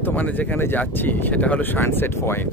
বর্তমানে যেখানে যাচ্ছি সেটা হলো সানসেট পয়েন্ট।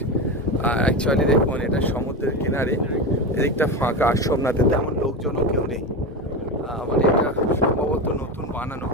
অ্যাকচুয়ালি দেখুন এটা সমুদ্রের কিনারে, এদিকটা ফাঁকা, সোমনাথে তেমন লোকজনও কেউ নেই। মানে এটা সম্ভবত নতুন বানানো,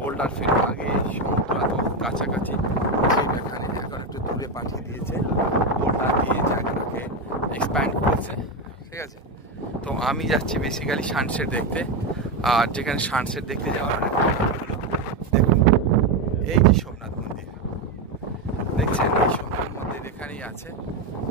বোল্ডার ফিল্ড আগে সমুদ্র এত কাছাকাছি, সেখানে এখন একটু দূরে পাঠিয়ে দিয়েছে, বোল্ডার দিয়ে জায়গাটাকে এক্সপ্যান্ড করেছে। ঠিক আছে, তো আমি যাচ্ছি বেসিক্যালি সানসেট দেখতে। আর যেখানে সানসেট দেখতে যাওয়ার দেখুন এই যে সোমনাথ মন্দির দেখছেন, এই সোমনাথ মন্দির এখানেই আছে।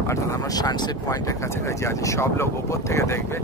অর্থাৎ আমরা সানসেট পয়েন্টের কাছাকাছি আছি। সব লোক ওপর থেকে দেখবে,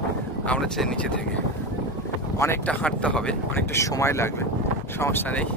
আমরা যে নিচে থেকে। অনেকটা হাঁটতে হবে, অনেকটা সময় লাগবে, সমস্যা নেই।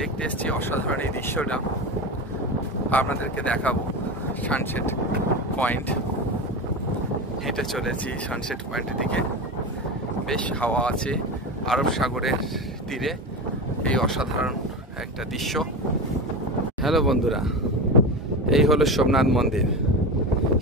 দেখতে এসেছি অসাধারণ এই দৃশ্যটা, আপনাদেরকে দেখাবো। সানসেট পয়েন্ট, হেঁটে চলেছি সানসেট পয়েন্টের দিকে। বেশ হাওয়া আছে, আরব সাগরের তীরে এই অসাধারণ একটা দৃশ্য। হ্যালো বন্ধুরা, এই হলো সোমনাথ মন্দির।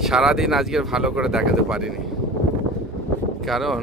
সারাদিন আজকে ভালো করে দেখাতে পারিনি, কারণ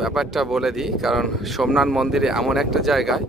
ব্যাপারটা বলে দিই। কারণ সোমনাথ মন্দিরে এমন একটা জায়গায়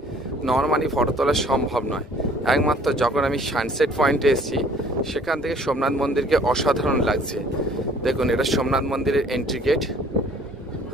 নর্মালি ফটো তোলা সম্ভব নয়। একমাত্র যখন আমি সানসেট পয়েন্টে এসেছি, সেখান থেকে সোমনাথ মন্দিরকে অসাধারণ লাগছে। দেখুন, এটা সোমনাথ মন্দিরের এন্ট্রি গেট,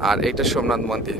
আর এইটা সোমনাথ মন্দির।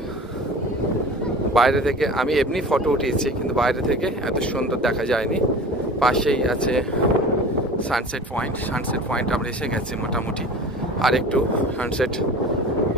বাইরে থেকে আমি এমনি ফটো উঠিয়েছি, কিন্তু বাইরে থেকে এত সুন্দর দেখা যায়নি। পাশেই আছে সানসেট পয়েন্ট। সানসেট পয়েন্ট আমরা এসে গেছি মোটামুটি, আর একটু সানসেট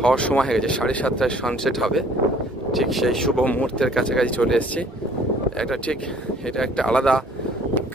হওয়ার সময় হয়ে গেছে। 7:30টায় সানসেট হবে। ঠিক সেই শুভ মুহূর্তের কাছাকাছি চলে এসেছি। এটা একটা আলাদা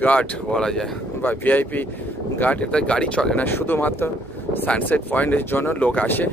গার্ড বলা যায়, বা ভিআইপি গার্ড। এটা গাড়ি চলে না, শুধুমাত্র সানসেট পয়েন্টের জন্য লোক আসে।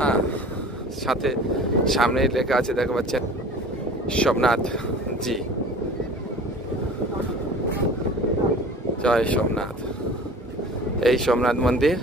হ্যাঁ, সাথে সামনে লেখা আছে, দেখা পাচ্ছেন, সোমনাথ জি, জয় সোমনাথ। এই সোমনাথ মন্দির,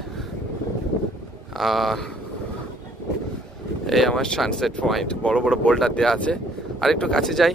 এই আমার সানসেট পয়েন্ট। বড় বড় বোল্ডার দেওয়া আছে। আর একটু কাছে যাই,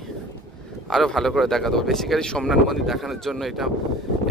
আরও ভালো করে দেখা দেবো। বেসিক্যালি সোমনাথ মন্দির দেখানোর জন্য এটা।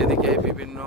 এদিকে বিভিন্ন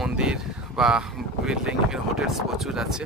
মন্দির বা বিল্ডিং, হোটেলস প্রচুর আছে।